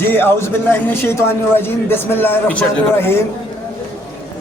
जी औज़ुबिल्लाहिमिनश्शैतानिर्रजीम बिस्मिल्लाहिर्रहमानिर्रहीम।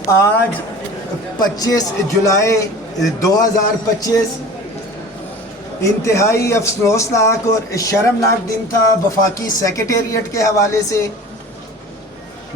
आज 25 जुलाई 2025 इंतहाई अफसोसनाक और शर्मनाक दिन था। वफाकी सेक्रेटेरिएट के हवाले से,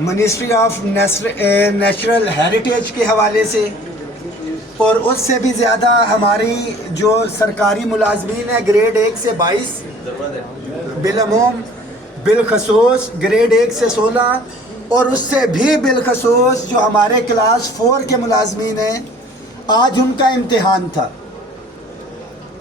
मिनिस्ट्री ऑफ नेचुरल हेरिटेज के हवाले से, और उससे भी ज़्यादा हमारी जो सरकारी मुलाजमीन है ग्रेड 1 से 22 बिलअमूम बिलखसूस ग्रेड 1 से 16 और उससे भी बिलखसूस जो हमारे क्लास 4 के मुलाजमीन हैं, आज उनका इम्तिहान था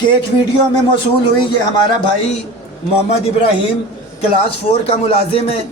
कि एक वीडियो में मौसूल हुई। ये हमारा भाई मोहम्मद इब्राहिम क्लास 4 का मुलाजिम है।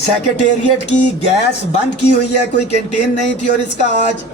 सेक्रेटेरिएट की गैस बंद की हुई है, कोई कैंटीन नहीं थी, और इसका आज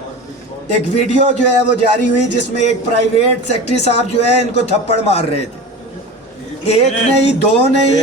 एक वीडियो जो है वो जारी हुई जिसमें एक प्राइवेट सेक्रेटरी साहब जो है इनको थप्पड़ मार रहे थे। एक नहीं, दो नहीं,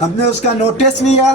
हमने उसका नोटिस लिया।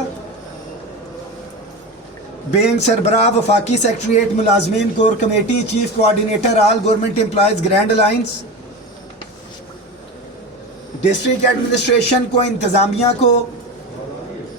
बेंग सरबराह वफाकी सेक्रेटेरिएट मुलाजमीन core committee, chief coordinator all government employees grand alliance, district administration को, इंतज़ामिया को,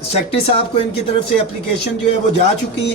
सेक्रेटरी साहब को, इनकी तरफ से एप्लीकेशन जो है वो जा चुकी।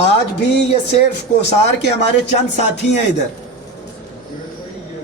आज भी ये सिर्फ कोसार के हमारे चंद साथी हैं इधर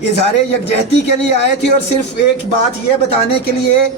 इजहार यकजहती के लिए आए थे, और सिर्फ एक बात ये बताने के लिए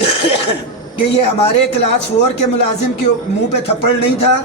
कि ये हमारे क्लास 4 के मुलाजिम के मुंह पे थप्पड़ नहीं था,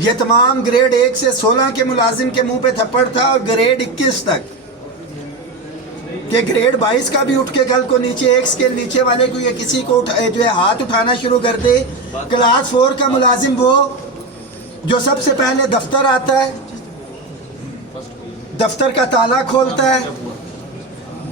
ये तमाम ग्रेड 1 से 16 के मुलाजिम के मुंह पे थप्पड़ था, और ग्रेड 21 तक कि ग्रेड 22 का भी उठ के कल को नीचे एक स्केल नीचे वाले को या किसी को जो है हाथ उठाना शुरू कर दे। क्लास 4 का मुलाजिम वो जो सबसे पहले दफ्तर आता है, दफ्तर का ताला खोलता है,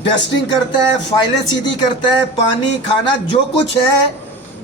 डस्टिंग करता है, फाइलें सीधी करता है, पानी खाना जो कुछ है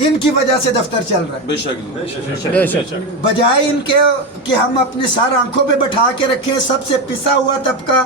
इनकी वजह से दफ्तर चल रहा है। बजाय इनके कि हम अपने सर आंखों पे बैठा के रखें। सबसे पिसा हुआ तबका,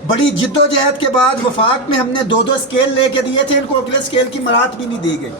बड़ी जिद्दोजहद के बाद वफाक में हमने 2-2 स्केल लेके दिए थे, इनको अगले स्केल की मरात भी नहीं दी गई,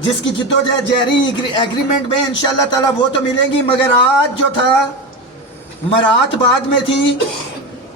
जिसकी जिद्दोजहद जारी एग्रीमेंट में इंशाल्लाह ताला वो तो मिलेंगी, मगर आज जो था मरात बाद में थी।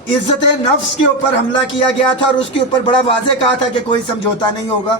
इज्जत नफ्स के ऊपर हमला किया गया था और उसके ऊपर बड़ा वाज़े कहा था कि कोई समझौता नहीं होगा।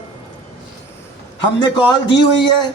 हमने कॉल दी हुई है।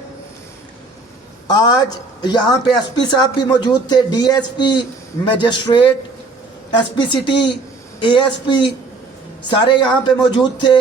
आज यहाँ पे एसपी साहब भी मौजूद थे, DSP, magistrate, SP city, ASP सारे यहाँ पे मौजूद थे।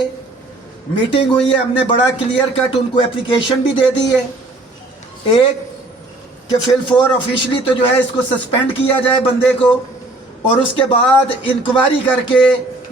मीटिंग हुई है, हमने बड़ा क्लियर कट उनको एप्लीकेशन भी दे दी है। एक कि फिल 4 ऑफिशियली तो जो है इसको सस्पेंड किया जाए बंदे को, और उसके बाद इंक्वायरी करके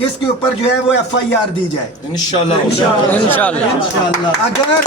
इसके ऊपर जो है वो एफआईआर दी जाए इंशाल्लाह। अगर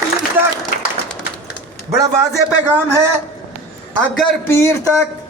पीर तक, बड़ा वाज़े पैगाम है, अगर पीर तक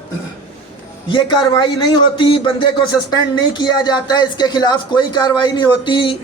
ये कार्रवाई नहीं होती, बंदे को सस्पेंड नहीं किया जाता, इसके खिलाफ कोई कार्रवाई नहीं होती,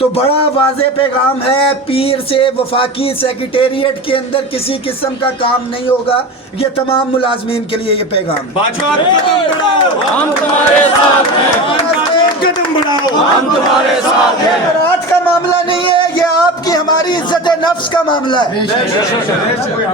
तो बड़ा वाज़े पैगाम है, पीर से वफाकी सेक्रेटेरिएट के अंदर किसी किस्म का काम नहीं होगा। ये तमाम मुलाजमीन के लिए ये पैगाम है। हम तुम्हारे साथ हैं, कदम बढ़ाओ, हम तुम्हारे साथ हैं। मरात का मामला नहीं है, ये आपकी हमारी इज्जत नफ्स का मामला है।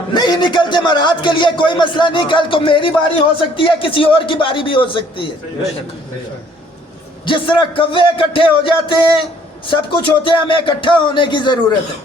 नहीं निकलते मरात के लिए कोई मसला नहीं, कल को मेरी बारी हो सकती है, किसी और की बारी भी हो सकती है। जिस तरह कव्वे इकट्ठे हो जाते हैं, सब कुछ होते हैं, हमें इकट्ठा होने की ज़रूरत है।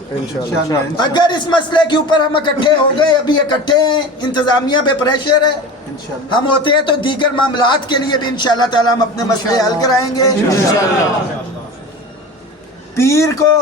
अगर इस मसले के ऊपर हम इकट्ठे हो गए, अभी इकट्ठे हैं, इंतज़ामिया पे प्रेशर है, हम होते हैं तो दीगर मामलात के लिए भी इंशाल्लाह ताला हम अपने मसले हल कराएंगे। पीर को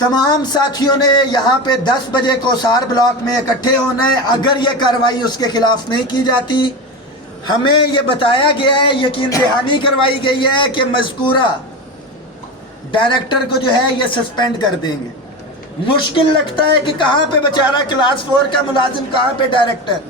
तमाम साथियों ने यहाँ पे 10 बजे कोसार ब्लॉक में इकट्ठे होना है। अगर ये कार्रवाई उसके खिलाफ नहीं की जाती, हमें ये बताया गया है, यकीन दहानी करवाई गई है कि मज़कूरा डायरेक्टर को जो है ये सस्पेंड कर देंगे। मुश्किल लगता है कि कहाँ पे बेचारा क्लास 4 का मुलाजिम, कहाँ पे डायरेक्टर,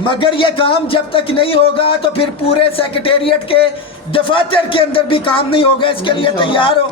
मगर ये काम जब तक नहीं होगा तो फिर पूरे सेक्रेटेरिएट के दफातर के अंदर भी काम नहीं होगा। इसके लिए तैयार हो।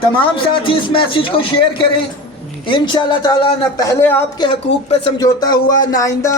तमाम साथी इस मैसेज को शेयर करें। इंशाल्लाह ताला न पहले आपके हकूक पे समझौता हुआ, ना आइंदा,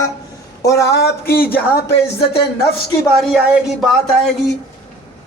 और आपकी जहाँ पे इज्जत नफ्स की बारी आएगी, बात आएगी,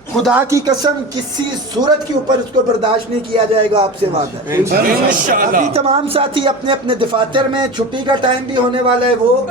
खुदा की कसम किसी सूरत के ऊपर उसको बर्दाश्त नहीं किया जाएगा। आपसे वादा है। अभी तमाम साथी अपने अपने दफातर में, छुट्टी का टाइम भी होने वाला है, वो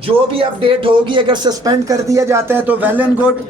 जो भी अपडेट होगी, अगर सस्पेंड कर दिया जाता है तो वेल एंड गुड,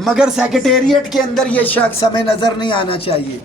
मगर सेक्रेटेरिएट के अंदर ये शख्स हमें नजर नहीं आना चाहिए।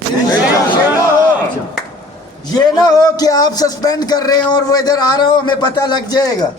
ये ना हो कि आप सस्पेंड कर रहे हो और वो इधर आ रहा हो, हमें पता लग जाएगा।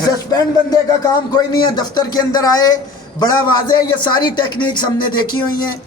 सस्पेंड बंदे का काम कोई नहीं है, दफ्तर के अंदर आए, बड़ा वाज़ेह है, ये सारी टेक्निक्स हमने देखी हुई हैं।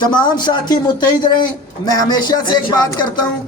तमाम साथी मुत्तहिद रहें। मैं हमेशा से एक बात करता हूँ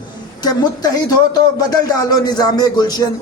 कि मुत्तहिद हो तो बदल डालो निज़ामे गुलशन,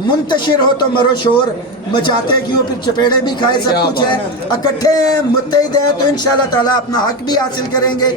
मुंतशिर हो तो मरो शोर, मचाते क्यों फिर चपेड़े भी खाए, सब कुछ है। इकट्ठे हैं, मुत्तहिद हैं तो इंशाअल्लाह ताला अपना हक भी हासिल करेंगे,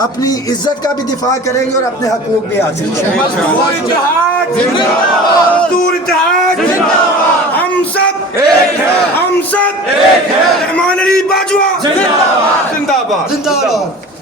अपनी इज्जत का भी दिफा करेंगे और अपने हकूक भी हासिल करेंगे। मजदूर इत्तेहाद जिंदाबाद, मजदूर इत्तेहाद जिंदाबाद, हम सब एक हैं, हम सब एक हैं, रहमान अली बाजवा जिंदाबाद, जिंदाबाद, जिंदाबाद।